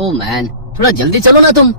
Oh man, थोड़ा जल्दी चलो ना तुम।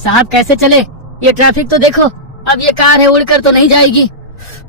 साहब कैसे चले, ये ट्रैफिक तो देखो, अब ये कार है उड़कर तो नहीं जाएगी।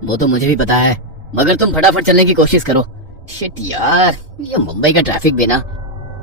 वो तो मुझे भी पता है, मगर तुम फटाफट चलने की कोशिश करो। शिट यार, ये मुंबई का ट्रैफिक भी ना,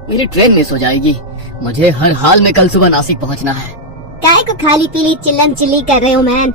मेरी ट्रेन मिस हो जाएगी। मुझे हर हाल में कल सुबह नासिक पहुंचना है। काय को खाली पीली चिल्लम चिल्ली कर रहे हो मैन?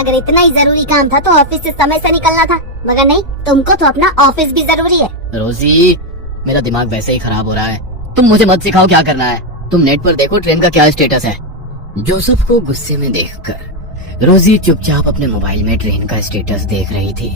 अगर इतना ही जरूरी काम था तो ऑफिस से समय से निकलना था, मगर नहीं, तुमको तो अपना ऑफिस भी जरूरी है। रोजी, मेरा दिमाग वैसे ही खराब हो रहा है, तुम मुझे मत सिखाओ क्या करना है। तुम नेट पर देखो ट्रेन का क्या स्टेटस है। जोसेफ को गुस्से में देखकर रोजी चुपचाप अपने मोबाइल में ट्रेन का स्टेटस देख रही थी,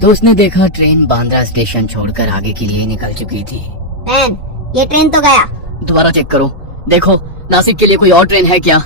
तो उसने देखा ट्रेन बांद्रा स्टेशन छोड़कर आगे के लिए निकल चुकी थी। मैन, ये ट्रेन तो गया। दोबारा चेक करो, देखो नासिक के लिए कोई और ट्रेन है क्या।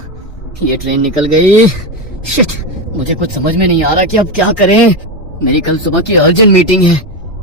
ये ट्रेन निकल गई। शिट, मुझे कुछ समझ में नहीं आ रहा कि अब क्या करें। मेरी कल सुबह की अर्जेंट मीटिंग है।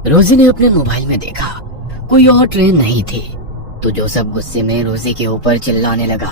रोजी ने अपने मोबाइल में देखा, कोई और ट्रेन नहीं थी, तो जोसेफ गुस्से में रोजी के ऊपर चिल्लाने लगा,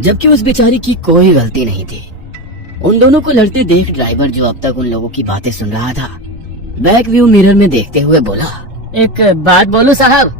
जबकि उस बेचारी की कोई गलती नहीं थी। उन दोनों को लड़ते देख ड्राइवर, जो अब तक उन लोगों की बातें सुन रहा था, बैक व्यू मिरर में देखते हुए बोला, एक बात बोलूं साहब?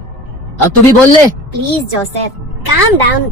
अब तू भी बोल ले। प्लीज जोसेफ, काम डाउन,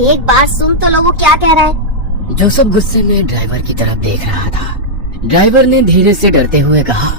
एक बार सुन तो लोगों क्या कह रहा है। जोसेफ गुस्से में ड्राइवर की तरफ देख रहा था। ड्राइवर ने धीरे से डरते हुए कहा,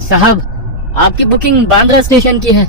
साहब, आपकी बुकिंग बांद्रा स्टेशन की है,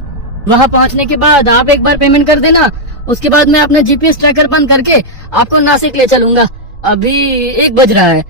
वहाँ पहुँचने के बाद आप एक बार पेमेंट कर देना, उसके बाद मैं अपना जीपीएस ट्रैकर बंद करके आपको नासिक ले चलूंगा। अभी 1 बज रहा है,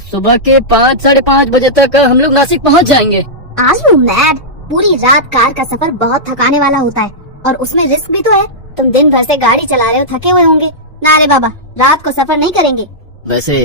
सुबह के 5 साढ़े 5 बजे तक हम लोग नासिक पहुँच जाएंगे। आज यू मैड? पूरी रात कार का सफर बहुत थकाने वाला होता है, और उसमें रिस्क भी तो है। तुम दिन भर से गाड़ी चला रहे हो, थके हुए होंगे ना। रे बाबा, रात को सफर नहीं करेंगे। वैसे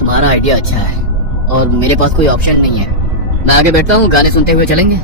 तुम्हारा आइडिया अच्छा है, और मेरे पास कोई ऑप्शन नहीं है। मैं आगे बैठता हूँ, गाने सुनते हुए चलेंगे।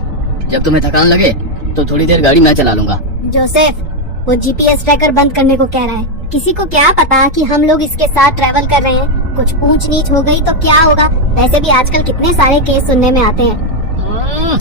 जब तुम्हें थकान लगे तो थोड़ी देर गाड़ी मैं चला लूंगा। जोसेफ, वो जीपीएस ट्रैकर बंद करने को कह रहा है। किसी को क्या पता कि हम लोग इसके साथ ट्रैवल कर रहे हैं, कुछ ऊंच नीच हो गई तो क्या होगा। वैसे भी आजकल कितने सारे केस सुनने में आते हैं।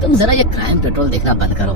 तुम जरा ये क्राइम पेट्रोल देखना बंद करो।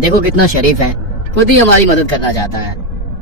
देखो कितना शरीफ है, खुद ही हमारी मदद करना चाहता है।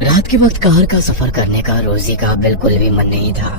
रात के वक्त कार का सफर करने का रोजी का बिल्कुल भी मन नहीं था,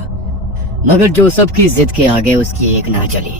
मगर जोसेफ की जिद के आगे उसकी एक ना चली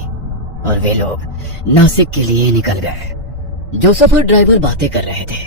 और वे लोग नासिक के लिए निकल गए। जोसेफ और ड्राइवर बातें कर रहे थे,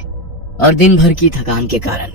और दिन भर की थकान के कारण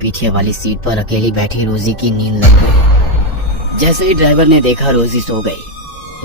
पीछे वाली सीट पर अकेली बैठी रोजी की नींद लग गई। जैसे ही ड्राइवर ने देखा रोजी सो गई,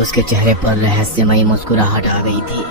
उसके चेहरे पर रहस्यमयी मुस्कुराहट आ गई थी।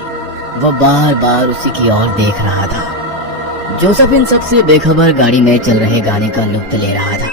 वो बार बार उसी की ओर देख रहा था। जोसेफ इन सबसे बेखबर गाड़ी में चल रहे गाने का लुत्फ ले रहा था।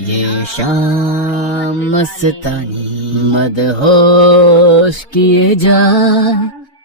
ये शाम मस्तानी मदहोश किए जाए,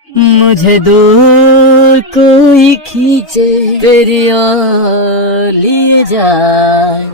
मुझे दूर कोई खींचे तेरी ओर लिए जाए।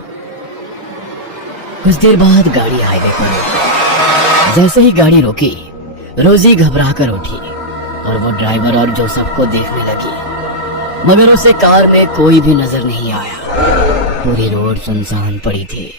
कुछ देर बाद गाड़ी हाईवे पर रुकी। जैसे ही गाड़ी रुकी, रोजी घबरा कर उठी और वो ड्राइवर और जोसेफ को देखने लगी, मगर उसे कार में कोई भी नजर नहीं आया। पूरी रोड सुनसान पड़ी थी।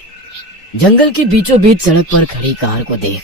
जंगल के बीचों बीच सड़क पर खड़ी कार को देख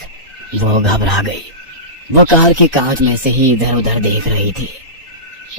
वो घबरा गई। वो कार के कांच में से ही इधर उधर देख रही थी।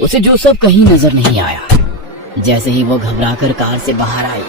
उसे जोसेफ कहीं नजर नहीं आया। जैसे ही वो घबरा कर कार से बाहर आई,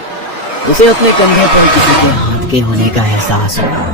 उसे अपने कंधे पर किसी के हाथ के होने का एहसास हुआ।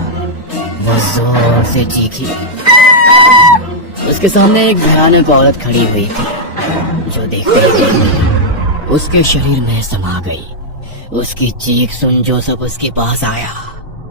वो जोर से चीखी। उसके सामने एक भयानक औरत खड़ी हुई थी, जो देखते ही उसके शरीर में समा गई। उसकी चीख सुन जोसेफ उसके पास आया।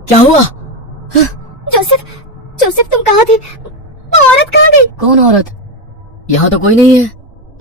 क्या हुआ? जोसेफ, जोसेफ तुम कहाँ थे? वो औरत कहाँ गई? कौन औरत? यहाँ तो कोई नहीं है।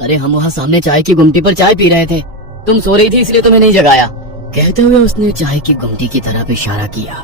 अरे हम वहाँ सामने चाय की गुमटी पर चाय पी रहे थे, तुम सो रही थी इसलिए तुम्हें नहीं जगाया। कहते हुए उसने चाय की गुमटी की तरफ इशारा किया,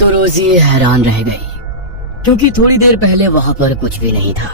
तो रोजी हैरान रह गई, क्योंकि थोड़ी देर पहले वहाँ पर कुछ भी नहीं था।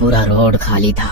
पूरा रोड खाली था।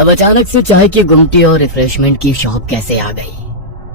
अब अचानक से चाय की गुमटी और रिफ्रेशमेंट की शॉप कैसे आ गई?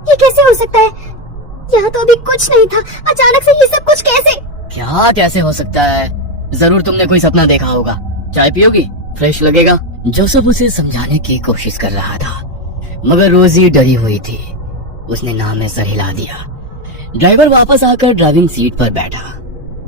ये कैसे हो सकता है? यहाँ तो अभी कुछ नहीं था, अचानक से ये सब कुछ कैसे? क्या कैसे हो सकता है? जरूर तुमने कोई सपना देखा होगा। चाय पियोगी? फ्रेश लगेगा। जोसेफ उसे समझाने की कोशिश कर रहा था, मगर रोजी डरी हुई थी। उसने ना में सर हिला दिया। ड्राइवर वापस आकर ड्राइविंग सीट पर बैठा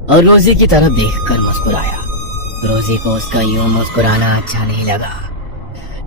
और रोजी की तरफ देखकर मुस्कुराया। रोजी को उसका यूं मुस्कुराना अच्छा नहीं लगा।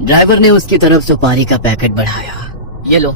ड्राइवर ने उसकी तरफ सुपारी का पैकेट बढ़ाया। ये लो,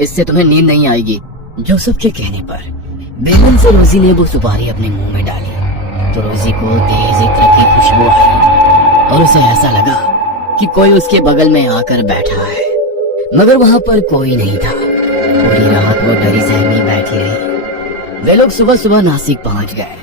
इससे तुम्हें नींद नहीं आएगी। जोसेफ के कहने पर बेलन से रोजी ने वो सुपारी अपने मुंह में डाली, तो रोजी को तेज इत्र की खुशबू आई और उसे ऐसा लगा कि कोई उसके बगल में आकर बैठा है। मगर वहां पर कोई नहीं था। पूरी रात वो डरी सहमी बैठी रही। वे लोग सुबह सुबह नासिक पहुंच गए।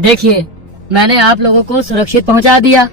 देखिए, मैंने आप लोगों को सुरक्षित पहुंचा दिया।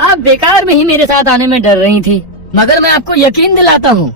आप बेकार में ही मेरे साथ आने में डर रही थी, मगर मैं आपको यकीन दिलाता हूँ,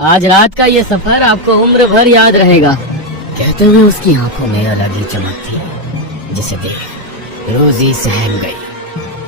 आज रात का ये सफर आपको उम्र भर याद रहेगा। कहते हुए उसकी आंखों में अलग ही चमक थी, जिसे देख रोजी सहम गई।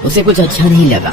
उसे कुछ अच्छा नहीं लगा।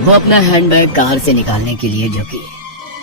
वो अपना हैंडबैग कार से निकालने के लिए झुकी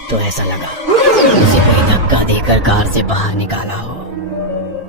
तो ऐसा लगा उसे कोई धक्का देकर कार से बाहर निकाला हो।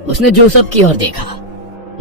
उसने जोसेफ की ओर देखा,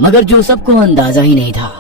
मगर जोसेफ को अंदाजा ही नहीं था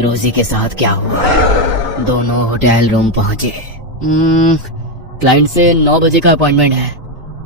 रोजी के साथ क्या हुआ है। दोनों होटल रूम पहुंचे। क्लाइंट से 9 बजे का अपॉइंटमेंट है,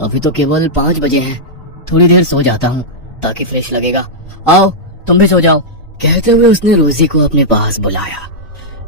अभी तो केवल 5 बजे हैं। थोड़ी देर सो जाता हूँ ताकि फ्रेश लगेगा। आओ तुम भी सो जाओ। कहते हुए उसने रोजी को अपने पास बुलाया,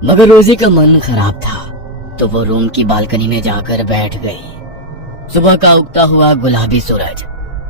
मगर रोजी का मन खराब था तो वो रूम की बालकनी में जाकर बैठ गई। सुबह का उगता हुआ गुलाबी सूरज,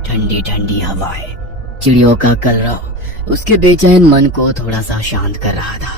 ठंडी ठंडी हवाएं, चिड़ियों का कलरव उसके बेचैन मन को थोड़ा सा शांत कर रहा था।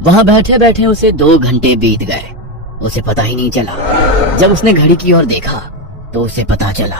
वहां बैठे बैठे उसे 2 घंटे बीत गए। उसे पता ही नहीं चला। जब उसने घड़ी की ओर देखा तो उसे पता चला।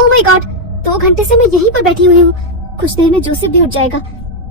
ओह माय गॉड, 2 घंटे से मैं यहीं पर बैठी हुई हूँ। कुछ देर में जोसेफ भी उठ जाएगा।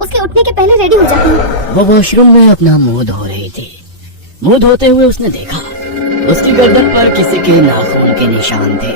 उसके उठने के पहले रेडी हो जाती हूँ। वो वॉशरूम में अपना मुंह धो रही थी। मुंह धोते हुए उसने देखा उसकी गर्दन पर किसी के नाखून के निशान थे।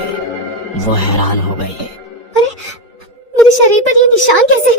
वो हैरान हो गई। अरे, मेरे शरीर पर ये निशान कैसे?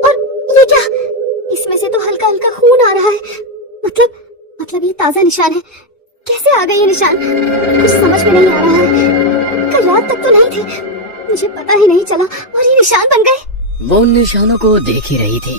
और ये क्या? इसमें से तो हल्का हल्का खून आ रहा है। मतलब ये ताजा निशान है। कैसे आ गए ये निशान? कुछ समझ में नहीं आ रहा है। कल रात तक तो नहीं थे, मुझे पता ही नहीं चला और ये निशान बन गए। वो उन निशानों को देख ही रही थी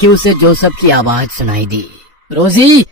कि उसे जोसेफ की आवाज सुनाई दी। रोजी,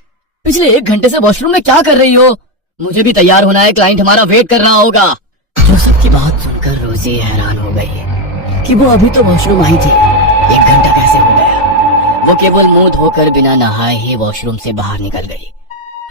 पिछले 1 घंटे से वॉशरूम में क्या कर रही हो? मुझे भी तैयार होना है, क्लाइंट हमारा वेट कर रहा होगा। जोसेफ की बात सुनकर रोजी हैरान हो गई कि वो अभी तो वॉशरूम आई थी, 1 घंटा कैसे हो गया। वो केवल मुंह धोकर बिना नहाए ही वॉशरूम से बाहर निकल गई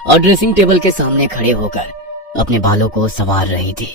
और ड्रेसिंग टेबल के सामने खड़े होकर अपने बालों को संवार रही थी।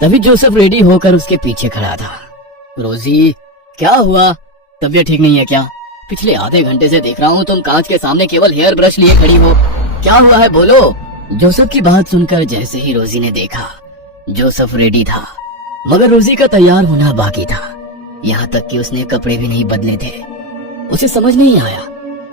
तभी जोसेफ रेडी होकर उसके पीछे खड़ा था। रोजी, क्या हुआ? तबीयत ठीक नहीं है क्या? पिछले आधे घंटे से देख रहा हूँ तुम कांच के सामने केवल हेयर ब्रश लिए खड़ी हो। क्या हुआ है, बोलो। जोसेफ की बात सुनकर जैसे ही रोजी ने देखा, जोसेफ रेडी था, मगर रोजी का तैयार होना बाकी था। यहाँ तक कि उसने कपड़े भी नहीं बदले थे। उसे समझ नहीं आया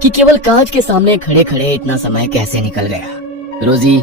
कि केवल कांच के सामने खड़े खड़े इतना समय कैसे निकल गया। रोजी,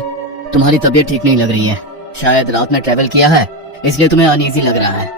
तुम्हारी तबीयत ठीक नहीं लग रही है। शायद रात में ट्रैवल किया है, इसलिए तुम्हें अनईजी लग रहा है।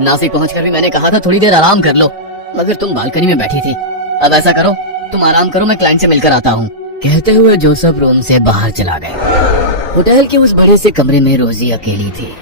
नासिक पहुंचकर भी मैंने कहा था थोड़ी देर आराम कर लो, मगर तुम बालकनी में बैठी थी। अब ऐसा करो, तुम आराम करो, मैं क्लाइंट से मिलकर आता हूँ। कहते हुए जोसेफ रूम से बाहर चला गया। होटल के उस बड़े से कमरे में रोजी अकेली थी।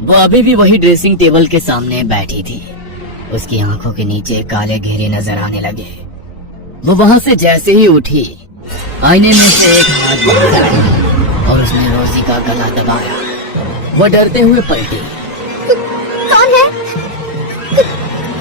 वो अभी भी वही ड्रेसिंग टेबल के सामने बैठी थी। उसकी आंखों के नीचे काले घेरे नजर आने लगे। वो वहाँ से जैसे ही उठी, आईने में से एक हाथ बाहर आया और उसने रोजी का गला दबाया। वो डरते हुए पलटी। कौन है?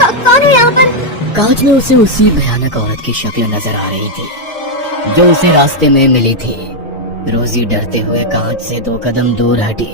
कौन है यहाँ पर? कांच में उसे उसी भयानक औरत की शक्ल नजर आ रही थी जो उसे रास्ते में मिली थी। रोजी डरते हुए कांच से 2 कदम दूर हटी,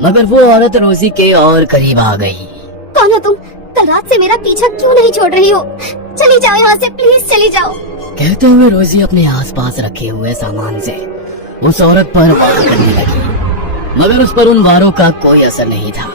मगर वो औरत रोजी के और करीब आ गई। कौन हो तुम? कल रात से मेरा पीछा क्यों नहीं छोड़ रही हो? चली जाओ यहाँ से, प्लीज चली जाओ। कहते हुए रोजी अपने आसपास रखे हुए सामान से उस औरत पर वार करने लगी, मगर उस पर उन वारों का कोई असर नहीं था।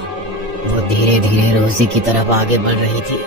वो धीरे धीरे रोजी की तरफ आगे बढ़ रही थी।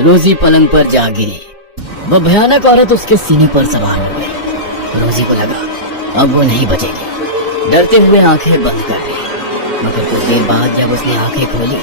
रोजी पलंग पर जा गिरी। वो भयानक औरत उसके सीने पर सवार हो गई। रोजी को लगा अब वो नहीं बचेगी। डरते हुए आंखें बंद कर ली, मगर कुछ देर बाद जब उसने आंखें खोली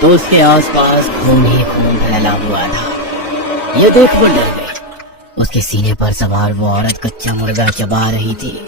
तो उसके आसपास खून ही खून फैला हुआ था। ये देख वो डर गई। उसके सीने पर सवार वो औरत कच्चा मुर्गा चबा रही थी।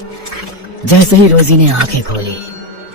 जैसे ही रोजी ने आंखें खोली,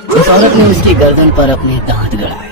उस औरत ने उसकी गर्दन पर अपने दांत गड़ाए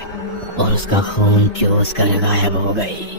और उसका खून चूस कर गायब हो गई।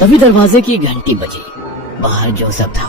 तभी दरवाजे की घंटी बजी। बाहर जोसेफ था।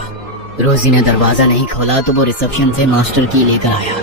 रोजी ने दरवाजा नहीं खोला तो वो रिसेप्शन से मास्टर की लेकर आया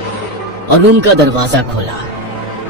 और रूम का दरवाजा खोला।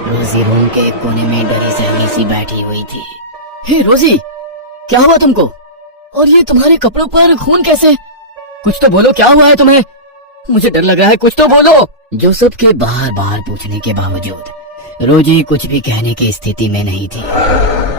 रोजी रूम के एक कोने में डरी सहमी सी बैठी हुई थी। हे रोजी, क्या हुआ तुमको? और ये तुम्हारे कपड़ों पर खून कैसे? कुछ तो बोलो, क्या हुआ है तुम्हें? मुझे डर लग रहा है, कुछ तो बोलो। जोसेफ के बार बार पूछने के बावजूद रोजी कुछ भी कहने की स्थिति में नहीं थी।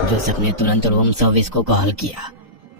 जोसेफ ने तुरंत रूम सर्विस को कॉल किया।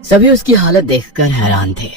सभी उसकी हालत देखकर हैरान थे।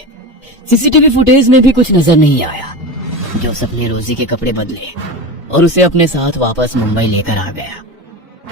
सीसीटीवी फुटेज में भी कुछ नजर नहीं आया। जोसेफ ने रोजी के कपड़े बदले और उसे अपने साथ वापस मुंबई लेकर आ गया।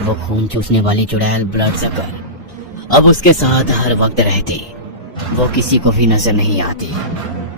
वो खून चूसने वाली चुड़ैल ब्लड सकर अब उसके साथ हर वक्त रहती। वो किसी को भी नजर नहीं आती,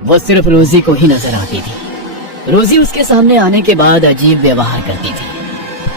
वो सिर्फ रोजी को ही नजर आती थी। रोजी उसके सामने आने के बाद अजीब व्यवहार करती थी।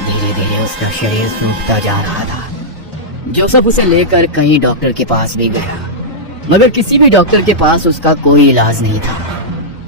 धीरे धीरे उसका शरीर सूखता जा रहा था। जोसेफ उसे लेकर कई डॉक्टर के पास भी गया, मगर किसी भी डॉक्टर के पास उसका कोई इलाज नहीं था।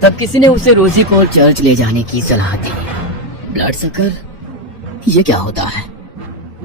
तब किसी ने उसे रोजी को चर्च ले जाने की सलाह दी। ब्लड सकर, ये क्या होता है?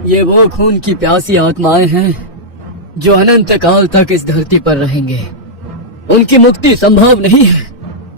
ये वो खून की प्यासी आत्माएं हैं जो अनंत काल तक इस धरती पर रहेंगे। उनकी मुक्ति संभव नहीं है।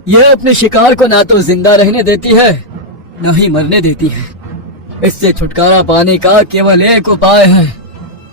यह अपने शिकार को ना तो जिंदा रहने देती है, ना ही मरने देती है। इससे छुटकारा पाने का केवल एक उपाय है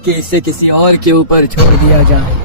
कि इसे किसी और के ऊपर छोड़ दिया जाए।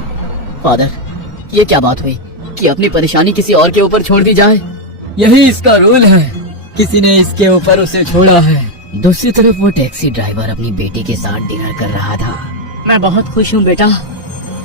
फादर, ये क्या बात हुई कि अपनी परेशानी किसी और के ऊपर छोड़ दी जाए? यही इसका रूल है। किसी ने इसके ऊपर उसे छोड़ा है। दूसरी तरफ वो टैक्सी ड्राइवर अपनी बेटी के साथ डिनर कर रहा था। मैं बहुत खुश हूँ बेटा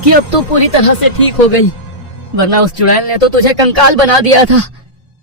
कि अब तो पूरी तरह से ठीक हो गई, वरना उस चुड़ैल ने तो तुझे कंकाल बना दिया था।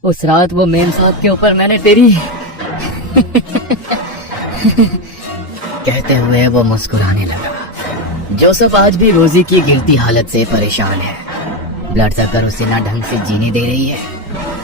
उस रात वो मेम साहब के ऊपर मैंने तेरी कहते हुए वो मुस्कुराने लगा। जोसेफ आज भी रोजी की गिरती हालत से परेशान है। ब्लड सकर उसे ना ढंग से जीने दे रही है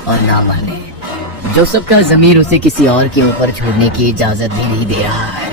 और ना मरने। जोसेफ का ज़मीर उसे किसी और के ऊपर छोड़ने की इजाजत भी नहीं दे रहा है।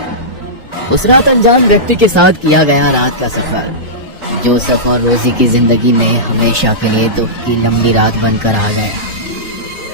उस रात अनजान व्यक्ति के साथ किया गया रात का सफर जोसेफ और रोजी की जिंदगी में हमेशा के लिए दुख की लंबी रात बनकर आ गया।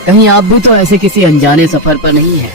कहीं आप भी तो ऐसे किसी अनजाने सफर पर नहीं है?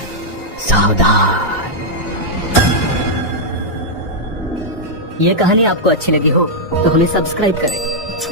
सावधान। ये कहानी आपको अच्छी लगी हो तो हमें सब्सक्राइब करें।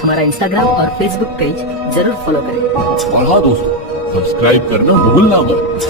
हमारा इंस्टाग्राम और फेसबुक पेज जरूर फॉलो करें। और हाँ दोस्तों, सब्सक्राइब करना भूलना मत।